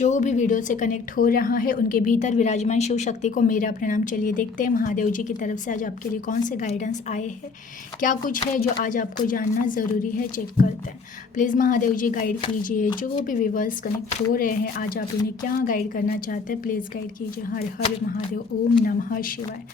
जो भी वीडियो से कनेक्ट हो रहा है उनके भीतर विराजमान शिव शक्ति को मेरा प्रणाम। चलिए देखते हैं महादेव जी की तरफ से आज आपके लिए कौन से गाइडेंस आए हैं, क्या कुछ है जो आज आपको जानना ज़रूरी है, चेक करते हैं। प्लीज़ महादेव जी गाइड कीजिए। जो भी व्यूअर्स कनेक्ट हो रहे हैं आज आप इन्हें क्या गाइड करना चाहते हैं, प्लीज़ गाइड कीजिए। हर हर महादेव, ओम नमः शिवाय।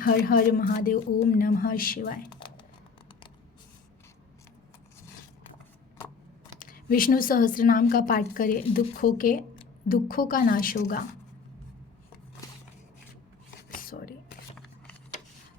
हर हर महादेव, ओम नमः शिवाय। विष्णु सहस्त्र नाम का पाठ करें, दुखों का नाश होगा।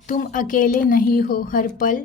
तुम अकेले नहीं हो, हर पल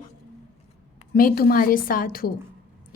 मैं तुम्हारे साथ हूँ।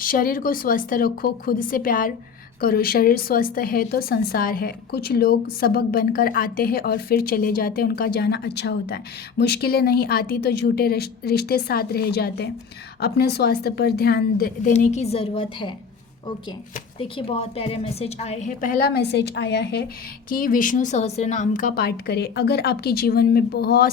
शरीर को स्वस्थ रखो, खुद से प्यार करो। शरीर स्वस्थ है तो संसार है। कुछ लोग सबक बनकर आते हैं और फिर चले जाते हैं, उनका जाना अच्छा होता है। मुश्किलें नहीं आती तो झूठे रिश्ते साथ रह जाते हैं। अपने स्वास्थ्य पर ध्यान देने की ज़रूरत है। ओके, देखिए बहुत प्यारे मैसेज आए हैं। पहला मैसेज आया है कि विष्णु सहस्त्र नाम का पाठ करें। अगर आपके जीवन में बहुत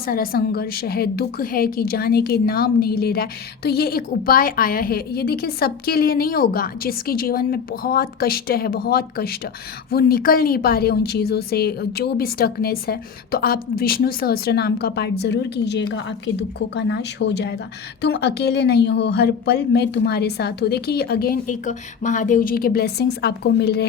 सारा संघर्ष है, दुख है कि जाने के नाम नहीं ले रहा है, तो ये एक उपाय आया है। ये देखिए सबके लिए नहीं होगा। जिसके जीवन में बहुत कष्ट है, बहुत कष्ट, वो निकल नहीं पा रहे उन चीज़ों से, जो भी स्टकनेस है, तो आप विष्णु सहस्त्र नाम का पाठ ज़रूर कीजिएगा, आपके दुखों का नाश हो जाएगा। तुम अकेले नहीं हो, हर पल मैं तुम्हारे साथ हूँ। देखिए ये अगेन एक महादेव जी के ब्लेसिंग्स आपको मिल रहे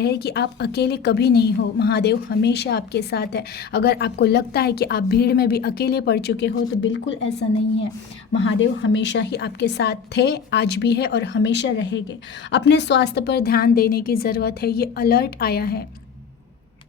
हैं कि आप अकेले कभी नहीं हो, महादेव हमेशा आपके साथ है। अगर आपको लगता है कि आप भीड़ में भी अकेले पड़ चुके हो तो बिल्कुल ऐसा नहीं है। महादेव हमेशा ही आपके साथ थे, आज भी है और हमेशा रहेंगे। अपने स्वास्थ्य पर ध्यान देने की ज़रूरत है, ये अलर्ट आया है।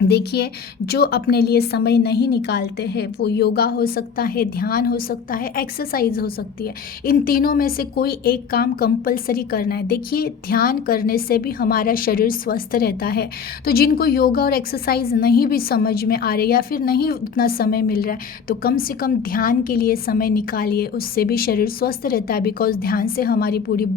देखिए जो अपने लिए समय नहीं निकालते हैं, वो योगा हो सकता है, ध्यान हो सकता है, एक्सरसाइज हो सकती है। इन तीनों में से कोई एक काम कंपलसरी करना है। देखिए ध्यान करने से भी हमारा शरीर स्वस्थ रहता है। तो जिनको योगा और एक्सरसाइज नहीं भी समझ में आ रहे या फिर नहीं उतना समय मिल रहा है, तो कम से कम ध्यान के लिए समय निकालिए, उससे भी शरीर स्वस्थ रहता है। बिकॉज ध्यान से हमारी पूरी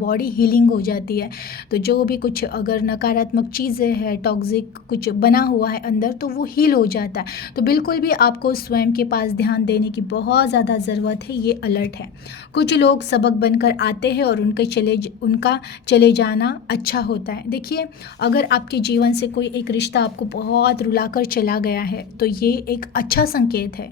बॉडी हीलिंग हो जाती है। तो जो भी कुछ अगर नकारात्मक चीज़ें हैं, टॉक्सिक कुछ बना हुआ है अंदर, तो वो हील हो जाता है। तो बिल्कुल भी आपको स्वयं के पास ध्यान देने की बहुत ज़्यादा ज़रूरत है, ये अलर्ट है। कुछ लोग सबक बनकर आते हैं और उनका चले जाना अच्छा होता है। देखिए अगर आपके जीवन से कोई एक रिश्ता आपको बहुत रुलाकर चला गया है, तो ये एक अच्छा संकेत है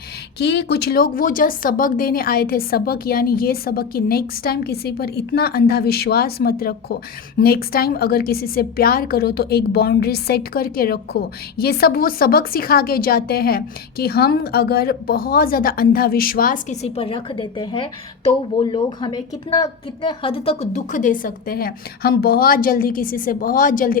कि कुछ लोग वो जस्ट सबक देने आए थे। सबक यानी ये सबक कि नेक्स्ट टाइम किसी पर इतना अंधा विश्वास मत रखो। नेक्स्ट टाइम अगर किसी से प्यार करो तो एक बाउंड्री सेट करके रखो। ये सब वो सबक सिखा के जाते हैं कि हम अगर बहुत ज़्यादा अंधा विश्वास किसी पर रख देते हैं तो वो लोग हमें कितने हद तक दुख दे सकते हैं। हम बहुत जल्दी किसी से बहुत जल्दी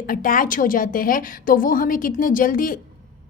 अटैच हो जाते हैं तो वो हमें कितने जल्दी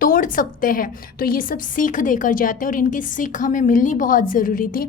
तोड़ सकते हैं। तो ये सब सीख देकर जाते हैं और इनकी सीख हमें मिलनी बहुत ज़रूरी थी,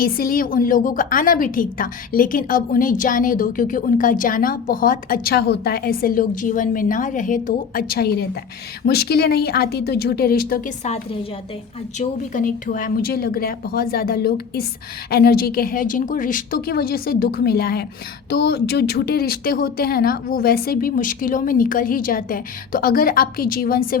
इसलिए उन लोगों का आना भी ठीक था। लेकिन अब उन्हें जाने दो, क्योंकि उनका जाना बहुत अच्छा होता है। ऐसे लोग जीवन में ना रहे तो अच्छा ही रहता है। मुश्किलें नहीं आती तो झूठे रिश्तों के साथ रह जाते हैं। आज जो भी कनेक्ट हुआ है, मुझे लग रहा है बहुत ज़्यादा लोग इस एनर्जी के हैं जिनको रिश्तों की वजह से दुख मिला है। तो जो झूठे रिश्ते होते हैं ना, वो वैसे भी मुश्किलों में निकल ही जाते हैं। तो अगर आपके जीवन से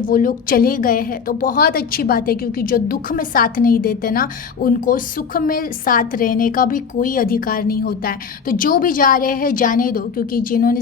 वो लोग चले गए हैं तो बहुत अच्छी बात है, क्योंकि जो दुख में साथ नहीं देते ना, उनको सुख में साथ रहने का भी कोई अधिकार नहीं होता है। तो जो भी जा रहे हैं जाने दो, क्योंकि जिन्होंने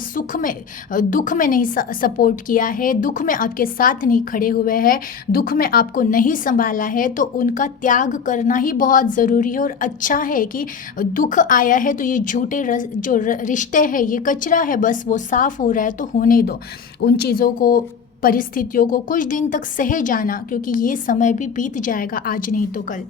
दुख में नहीं सपोर्ट किया है, दुख में आपके साथ नहीं खड़े हुए हैं, दुख में आपको नहीं संभाला है, तो उनका त्याग करना ही बहुत ज़रूरी है। और अच्छा है कि दुख आया है तो ये झूठे जो रिश्ते हैं, ये कचरा है, बस वो साफ हो रहा है तो होने दो। उन चीज़ों को, परिस्थितियों को कुछ दिन तक सहे जाना, क्योंकि ये समय भी बीत जाएगा, आज नहीं तो कल।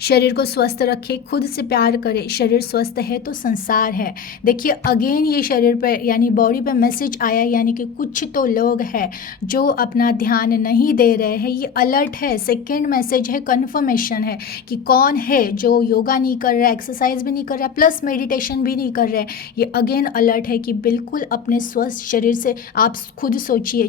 शरीर को स्वस्थ रखें, खुद से प्यार करें। शरीर स्वस्थ है तो संसार है। देखिए अगेन ये शरीर पर यानी बॉडी पे मैसेज आया, यानी कि कुछ तो लोग हैं जो अपना ध्यान नहीं दे रहे हैं। ये अलर्ट है, सेकंड मैसेज है, कन्फर्मेशन है कि कौन है जो योगा नहीं कर रहा है, एक्सरसाइज भी नहीं कर रहा है, प्लस मेडिटेशन भी नहीं कर रहे हैं। ये अगेन अलर्ट है कि बिल्कुल अपने स्वस्थ शरीर से आप खुद सोचिए।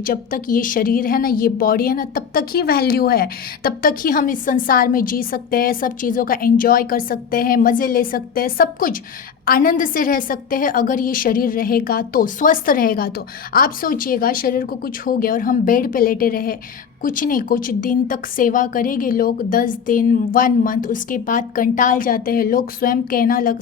जब तक ये शरीर है ना, ये बॉडी है ना, तब तक ही वैल्यू है, तब तक ही हम इस संसार में जी सकते हैं, सब चीज़ों का एंजॉय कर सकते हैं, मज़े ले सकते हैं, सब कुछ आनंद से रह सकते हैं अगर ये शरीर रहेगा तो, स्वस्थ रहेगा तो। आप सोचिएगा शरीर को कुछ हो गया और हम बेड पे लेटे रहे, कुछ नहीं, कुछ दिन तक सेवा करेंगे लोग, 10 दिन, 1 मंथ, उसके बाद कंटाल जाते हैं लोग, स्वयं कहना लग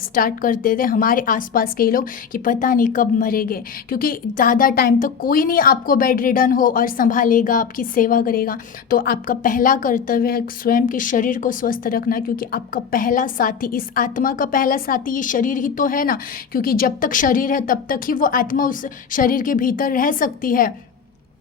स्टार्ट कर देते हैं हमारे आसपास के लोग कि पता नहीं कब मरेंगे, क्योंकि ज़्यादा टाइम तक कोई नहीं आपको बेड रिडन हो और संभालेगा, आपकी सेवा करेगा। तो आपका पहला कर्तव्य है स्वयं के शरीर को स्वस्थ रखना, क्योंकि आपका पहला साथी, इस आत्मा का पहला साथी ये शरीर ही तो है ना, क्योंकि जब तक शरीर है तब तक ही वो आत्मा उस शरीर के भीतर रह सकती है,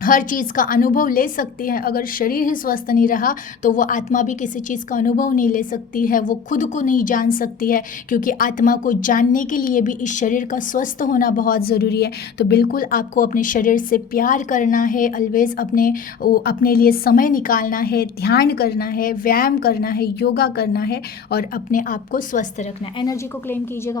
हर चीज़ का अनुभव ले सकती है। अगर शरीर ही स्वस्थ नहीं रहा तो वो आत्मा भी किसी चीज़ का अनुभव नहीं ले सकती है, वो खुद को नहीं जान सकती है, क्योंकि आत्मा को जानने के लिए भी इस शरीर का स्वस्थ होना बहुत ज़रूरी है। तो बिल्कुल आपको अपने शरीर से प्यार करना है, ऑलवेज़ अपने लिए समय निकालना है, ध्यान करना है, व्यायाम करना है, योगा करना है और अपने आप को स्वस्थ रखना है। एनर्जी को क्लेम कीजिएगा,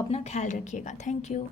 अपना ख्याल रखिएगा। Thank you.